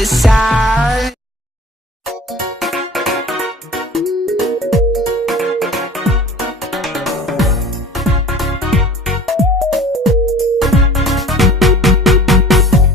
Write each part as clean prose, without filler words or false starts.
other side.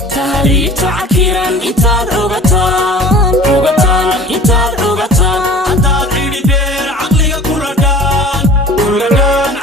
تهريبتو عكيرا إنتاد عوغتان إنتاد عوغتان هداد عيدي بير عقليga كلدان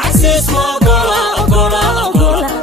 عسيس مو أقولا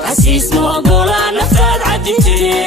عسيس مو أقولا نفتاد عدينتي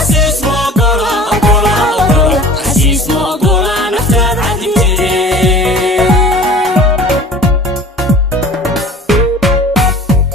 عسيس مو أقولا عسيس مو أقولا نفتاد عدينتي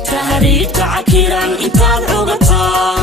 تهريبتو عكيرا إنتاد عوغتان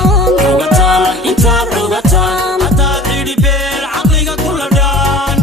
إنتاد عوغتان هداد عيدي بير عقليga كلدان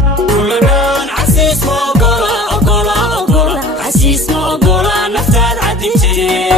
عسيس مو أقولا عسيس مو أقولا نفتاد عدينتي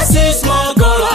عسيس مو أقولا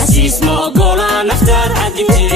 عسيس مو أقولا نفتاد عدينتي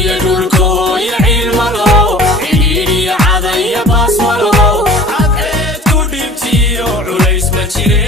akuya dhulka hooyo cilmalo cidhiidhi cada iyo baas malo cadceed ku dhibtiyo culays ma jire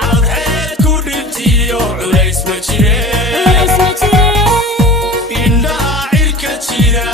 cadceed ku dhibtiyo culays ma jire indhaha cirka jira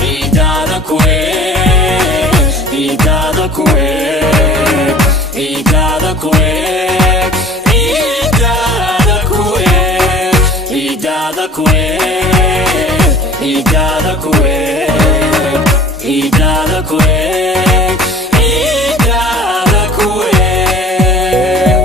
ciidaada kuweeg ciidaada kuweeg ciidaada kuweeg ciidaada kuweeg ciidaada kuweeg ciidaada kuweeg ciidaada kuweeg ciidaada kuweeg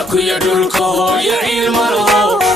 akuya dhulka hooyo cilmalo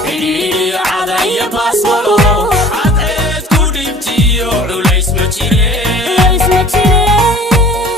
cidhiidhi cada iyo baas malo cadceed ku dhibtiyo culays ma jire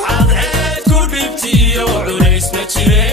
cadceed ku dhibtiyo culays ma jire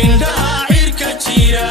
indhaha cirka jira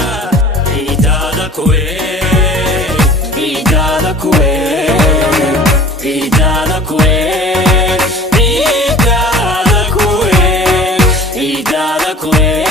ciidaada kuweeg ciidaada kuweeg ciidaada kuweeg ciidaada kuweeg ciidaada kuweeg